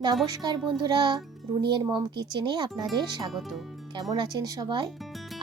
নমস্কার বন্ধুরা, রুনিয়ের মম কিচেনে আপনাদের স্বাগত। কেমন আছেন সবাই?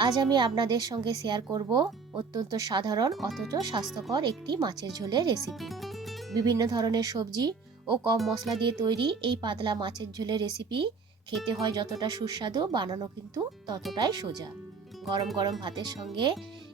আজ আমি আপনাদের সঙ্গে শেয়ার করব অত্যন্ত সাধারণ অথচ স্বাস্থ্যকর একটি মাছের ঝোলের রেসিপি। বিভিন্ন ধরনের সবজি ও কম মশলা দিয়ে তৈরি এই পাতলা মাছের ঝোলের রেসিপি খেতে হয় যতটা সুস্বাদু, বানানো কিন্তু ততটাই সোজা। গরম গরম ভাতের সঙ্গে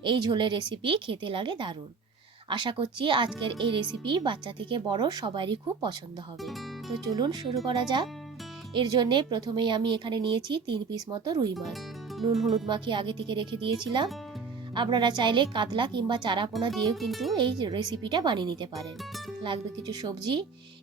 এই ঝোলের রেসিপি খেতে লাগে দারুণ। আশা করছি আজকের এই রেসিপি বাচ্চা থেকে বড় সবারই খুব পছন্দ হবে। তো চলুন শুরু করা যাক। এর জন্য প্রথমেই আমি এখানে নিয়েছি 3 পিস মতো রুই মাছ। নুন হলুদ মাখিয়ে আগে থেকে রেখে দিয়েছিলাম। আপনারা চাইলে কাতলা কিংবা চারাপোনা দিয়েও কিন্তু এই রেসিপিটা বানিয়ে নিতে পারেন। লাগবে কিছু সবজি।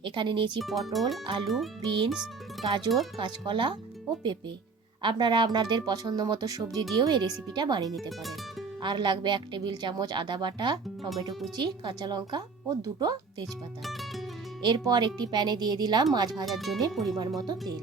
এখানে নিয়েছি পটল, আলু, বিনস, গাজর, কাঁচকলা ও পেঁপে। আপনারা আপনাদের পছন্দ মতো সবজি দিয়েও এই রেসিপিটা বানিয়ে নিতে পারেন। আর লাগবে 1 টেবিল চামচ আদা বাটা, টমেটো কুচি, কাঁচা লঙ্কা ও 2টো তেজপাতা। এরপর একটি প্যানে দিয়ে দিলাম মাছ ভাজার জন্য পরিমাণ মতো তেল।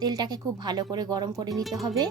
তেলটাকে খুব ভালো করে গরম করে নিতে হবে।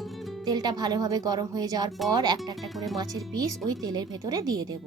তেলটা ভালোভাবে গরম হয়ে যাওয়ার পর একটা একটা করে মাছের পিস ওই তেলের ভেতরে দিয়ে দেব।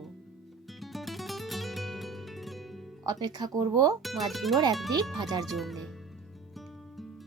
অপেক্ষা করব মাছগুলোর একদিক ভাজার জন্য।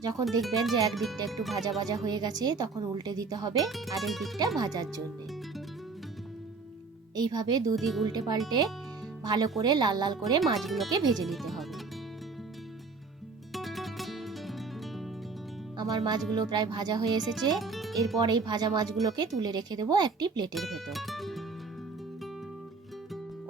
যখন দেখবেন যে একদিকটা একটু ভাজা ভাজা হয়ে গেছে, তখন উল্টে দিতে হবে আরেক দিকটা ভাজার জন্য। এইভাবে দুদিক উল্টে পাল্টে ভালো করে লাল লাল করে মাছগুলোকে ভেজে নিতে হবে। আমার মাছগুলো প্রায় ভাজা হয়ে এসেছে। এরপর এই ভাজা মাছগুলোকে তুলে রেখে দেবো একটি প্লেটের ভেতর।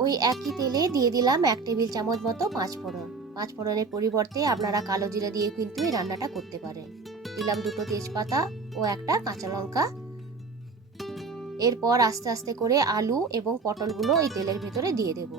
ওই একই তেলে দিয়ে দিলাম 1 টেবিল চামচ মতো পাঁচফোড়ন। পাঁচফোড়নের পরিবর্তে আপনারা কালো জিরা দিয়ে কিন্তু এই রান্নাটা করতে পারেন। দিলাম 2টো তেজপাতা ও একটা কাঁচা লঙ্কা। এরপর আস্তে আস্তে করে আলু এবং পটলগুলো এই তেলের ভেতরে দিয়ে দেব।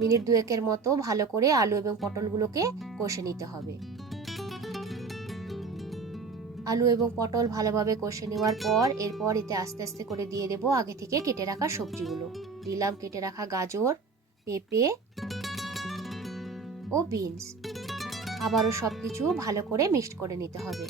মিনিট 2 মতো ভালো করে আলু এবং পটলগুলোকে কষে নিতে হবে। আলু এবং পটল ভালোভাবে কষে নেওয়ার পর এরপর এতে আস্তে আস্তে করে দিয়ে দেব আগে থেকে কেটে রাখা সবজিগুলো। দিলাম কেটে রাখা গাজর, পেঁপে ও বিনস। আবারও সবকিছু ভালো করে মিক্সড করে নিতে হবে।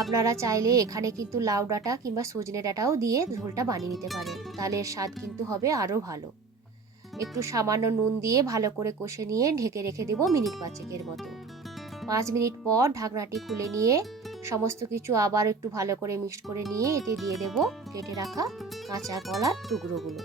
আপনারা চাইলে এখানে কিন্তু লাউ ডাঁটা কিংবা সজনে ডাঁটাও দিয়ে ঝোলটা বানিয়ে নিতে পারেন, তাহলে এর স্বাদ কিন্তু হবে আরও ভালো। একটু সামান্য নুন দিয়ে ভালো করে কষে নিয়ে ঢেকে রেখে দেব মিনিট 5 মতো। 5 মিনিট পর ঢাকনাটি খুলে নিয়ে সমস্ত কিছু আবার একটু ভালো করে মিক্সড করে নিয়ে এতে দিয়ে দেব কেটে রাখা কাঁচা কলার টুকরোগুলো।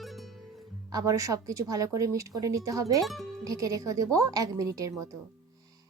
আবারও সব কিছু ভালো করে মিক্সড করে নিতে হবে। ঢেকে রেখে দেব 1 মিনিটের মতো।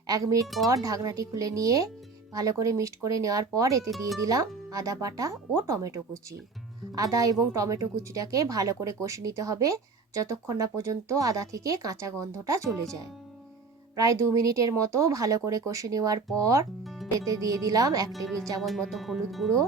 1 মিনিট পর ঢাকনাটি খুলে নিয়ে ভালো করে মিক্সড করে নেওয়ার পর এতে দিয়ে দিলাম আদা বাটা ও টমেটো কুচি। আদা এবং টমেটো কুচিটাকে ভালো করে কষে নিতে হবে যতক্ষণ না পর্যন্ত আদা থেকে কাঁচা গন্ধটা চলে যায়। প্রায় 2 মিনিটের মতো ভালো করে কষে নেওয়ার পর এতে দিয়ে দিলাম 1 টেবিল চামচ মতো হলুদ গুঁড়ো,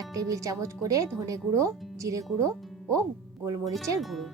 1 টেবিল চামচ করে ধনে গুঁড়ো, জিরে গুঁড়ো ও গোলমরিচের গুঁড়ো।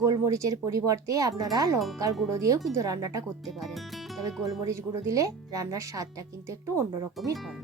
গোলমরিচের পরিবর্তে আপনারা লঙ্কার গুঁড়ো দিয়েও কিন্তু রান্নাটা করতে পারেন, তবে গোলমরিচ গুঁড়ো দিলে রান্নার স্বাদটা কিন্তু একটু অন্যরকমই হয়।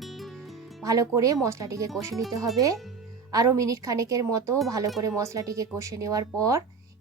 ভালো করে মশলাটিকে কষে নিতে হবে। আরও মিনিট খানেকের মতো ভালো করে মশলাটিকে কষে নেওয়ার পর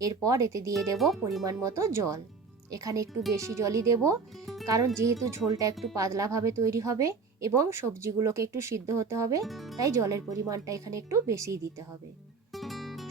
এরপর এতে দিয়ে দেব পরিমাণ মতো জল। এখানে একটু বেশি জলই দেব, কারণ যেহেতু ঝোলটা একটু পাতলাভাবে তৈরি হবে এবং সবজিগুলোকে একটু সিদ্ধ হতে হবে, তাই জলের পরিমাণটা এখানে একটু বেশিই দিতে হবে।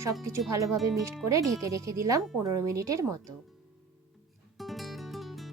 সব কিছু ভালোভাবে মিক্সড করে ঢেকে রেখে দিলাম 15 মিনিটের মতো।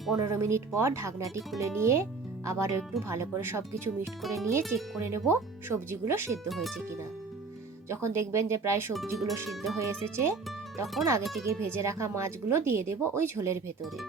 15 মিনিট পর ঢাকনাটি খুলে নিয়ে আবারও একটু ভালো করে সব কিছু মিক্সড করে নিয়ে চেক করে নেব সবজিগুলো সিদ্ধ হয়েছে কিনা। যখন দেখবেন যে প্রায় সবজিগুলো সিদ্ধ হয়ে এসেছে, তখন আগে থেকে ভেজে রাখা মাছগুলো দিয়ে দেব ওই ঝোলের ভেতরে।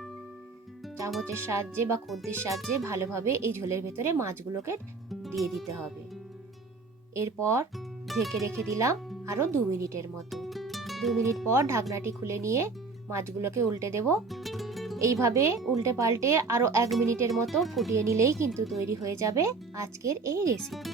চামচের সাহায্যে বা খুন্তির সাহায্যে ভালোভাবে এই ঝোলের ভেতরে মাছগুলোকে দিয়ে দিতে হবে। এরপর ঢেকে রেখে দিলাম আরও 2 মিনিটের মতো। 2 মিনিট পর ঢাকনাটি খুলে নিয়ে মাছগুলোকে উল্টে দেব। এইভাবে উল্টে পাল্টে আরও 1 মিনিটের মতো ফুটিয়ে নিলেই কিন্তু তৈরি হয়ে যাবে আজকের এই রেসিপি।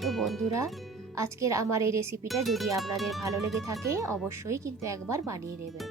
তো বন্ধুরা, আজকের আমার এই রেসিপিটা যদি আপনাদের ভালো লেগে থাকে অবশ্যই কিন্তু একবার বানিয়ে নেবেন।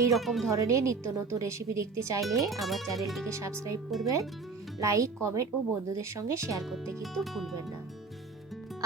এই রকম ধরনের নিত্য নতুন রেসিপি দেখতে চাইলে আমার চ্যানেলটিকে সাবস্ক্রাইব করবেন, লাইক, কমেন্ট ও বন্ধুদের সঙ্গে শেয়ার করতে কিন্তু ভুলবেন না।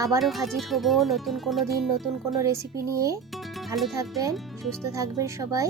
আবারও হাজির হব নতুন কোনো দিন নতুন কোনো রেসিপি নিয়ে। ভালো থাকবেন, সুস্থ থাকবেন সবাই।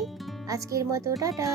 আজকের মতো টাটা।